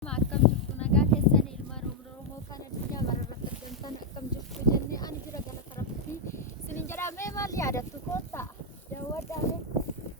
Akkam jirtu nagaa keessan ilmaan Oromoo kan addunyaa mararratti argamtan akkam jirtu jennee ani jira galata rabbii isinin jedhamee maal yaadattu kottaa daawwadhaame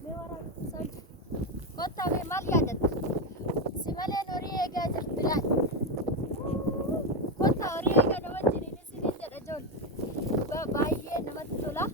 mee waraabbisan kottaa mee maal yaadattu si malee horii eegaa jirti laal kottaa horii eegaa nama jiriin isinin jedha joon baay'ee namatti tola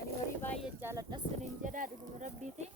ani horii baay'ee jaaladha isinin jedha dhuguma rabbiiti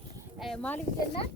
maaliif jennaan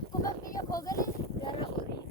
akkuma biyya koo galee gara horii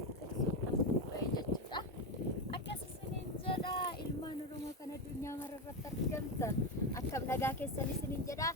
addunyaa mararratti argamtan akkam nagaa keessan isinin jedha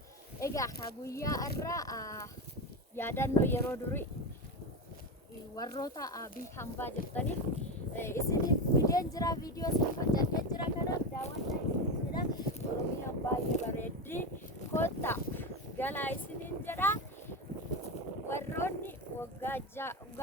egaa guyyaa irraa yaadannoo yeroo durii warroota hambaa jirtaniif isinin fideen jira viidiyoo isin hojjadhee jira kanaaf daawwadhaa isinin jedha Oromiyaan baay'ee bareeddi kottaa galaa isinin jedha warroonni waggaa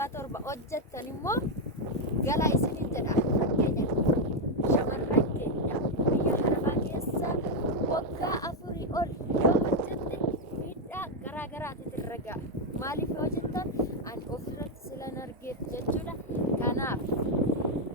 7 hojjettan immoo galaa isinin jedha fakkeenya shamarran keenya biyya arabaa keessa waggaa 4 ol yoo hojjette miidhaa garaa garaatiif irra ga'a maaliif yoo jettan ani ofirratti silan argeef jechuudha kanaaf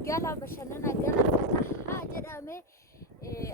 gala bashannana gara fataa jedhamee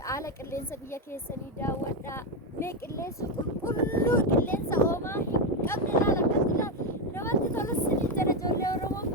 haala qilleensa biyya keessanii daawwadhaa mee qilleensa qulqulluu qilleensa hoomaa hin qabne laala akkasila namatti tola isinin jedha ijoollee Oromoo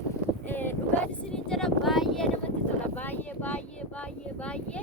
dhugaan isinin jedha baay'ee namatti tola baay'ee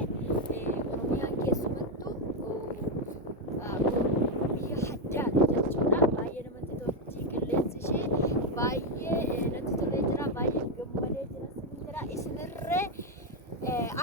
Oromiyaan keessumattuu biyya addaadha jechuudha baay'ee namatti tolti qilleensi ishee baay'ee natti tolee jira baay'ee gammadee jira isinin jira isinirree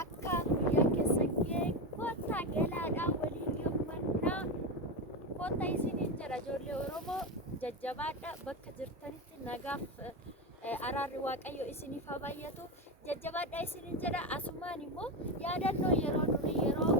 akka biyya keessan kottaa galaadhaa waliin gammannaa kottaa isinin jedha ijoollee Oromoo jajjabaadha bakka jirtanitti nagaaf araarri waaqayyo isiniif haa baay'atu jajjabaadha isinin jedha asumaan immoo yaadannoo yeroo durii yeroo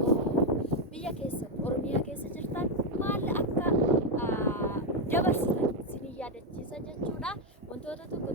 biyya keessan Oromiyaa keessa jirtan maal akka dabarsitan isinii yaadachiisa jechuudha wantoota tokko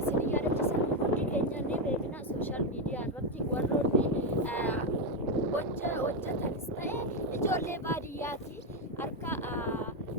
isinii yaadachiisan hundi keenya ni beekna sooshaal miidiyaa irratti warroonni hojjetanis ta'e ijoollee baadiyyaati harka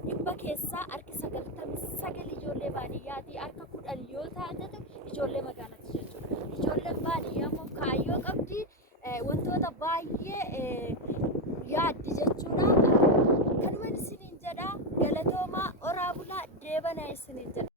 dhibba keessaa harki 99 ijoollee baadiyyaati harka 10 yoo taate ijoollee magaalaa